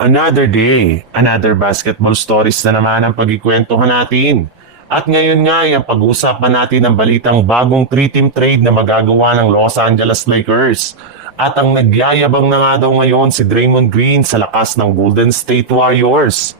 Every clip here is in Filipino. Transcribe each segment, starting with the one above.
Another day, another basketball stories na naman ang pagkikwentuhan natin. At ngayon nga ay ang pag-uusapan natin ang balitang bagong 3-team trade na magagawa ng Los Angeles Lakers. At ang nagyayabang na nga daw ngayon si Draymond Green sa lakas ng Golden State Warriors.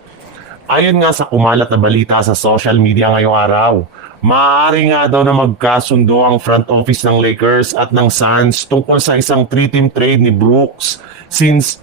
Ayon nga sa kumalat na balita sa social media ngayong araw, maaari nga daw na magkasundo ang front office ng Lakers at ng Suns tungkol sa isang 3-team trade ni Brooks since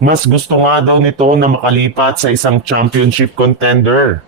mas gusto nga daw nito na makalipat sa isang championship contender.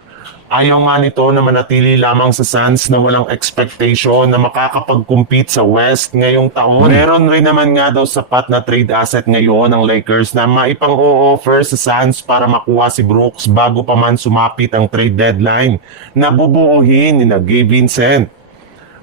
Ayaw nga nito na manatili lamang sa Suns na walang expectation na makakapag-compete sa West ngayong taon. Meron rin naman nga daw sapat na trade asset ngayon ng Lakers na maipang-o-offer sa Suns para makuha si Brooks bago pa man sumapit ang trade deadline na bubuuhin ni Gabe Vincent,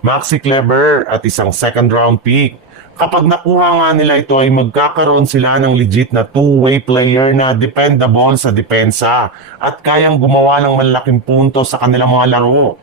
Maxi Kleber at isang second round pick. Kapag nakuha nga nila ito ay magkakaroon sila ng legit na two-way player na dependable sa depensa at kayang gumawa ng malaking punto sa kanilang mga laro.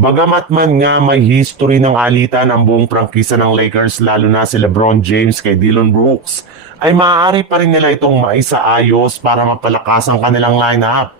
Bagamat man nga may history ng alitan ang buong prangkisa ng Lakers lalo na si LeBron James kay Dillon Brooks, ay maaari pa rin nila itong maisaayos para mapalakas ang kanilang lineup.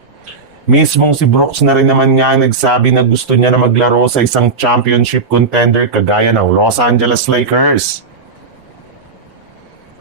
Mismong si Brooks na rin naman nga nagsabi na gusto niya na maglaro sa isang championship contender kagaya ng Los Angeles Lakers.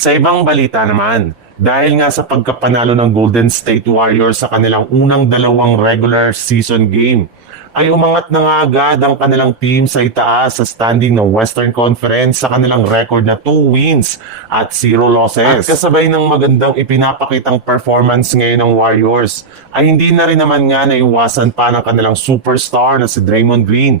Sa ibang balita naman, dahil nga sa pagkapanalo ng Golden State Warriors sa kanilang unang dalawang regular season game, ay umangat na nga agad ang kanilang team sa itaas sa standing ng Western Conference sa kanilang record na 2 wins at 0 losses. At kasabay ng magandang ipinapakitang performance ngayon ng Warriors, ay hindi na rin naman nga naiwasan pa ng kanilang superstar na si Draymond Green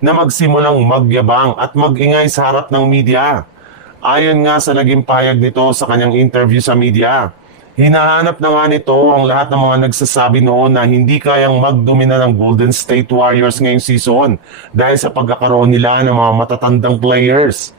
na magsimulang magyabang at magingay sa harap ng media. Ayon nga sa naging pahayag nito sa kanyang interview sa media, hinahanap na nga nito ang lahat ng mga nagsasabi noon na hindi kayang magdomina ng Golden State Warriors ngayong season dahil sa pagkakaroon nila ng mga matatandang players.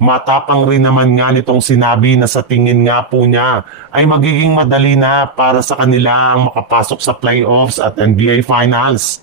Matapang rin naman nga nitong sinabi na sa tingin nga po niya ay magiging madali na para sa kanila ang makapasok sa playoffs at NBA Finals.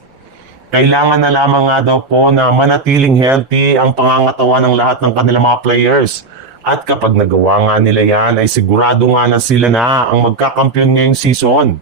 Kailangan na lamang nga daw po na manatiling healthy ang pangangatawan ng lahat ng kanilang mga players. At kapag nagawa nga nila yan ay sigurado nga na sila na ang magkakampiyon ngayong season.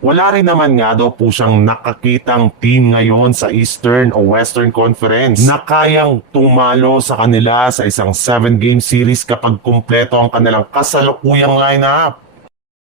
Wala rin naman nga daw po siyang nakakitang team ngayon sa Eastern o Western Conference na kayang tumalo sa kanila sa isang 7-game series kapag kumpleto ang kanilang kasalukuyang lineup.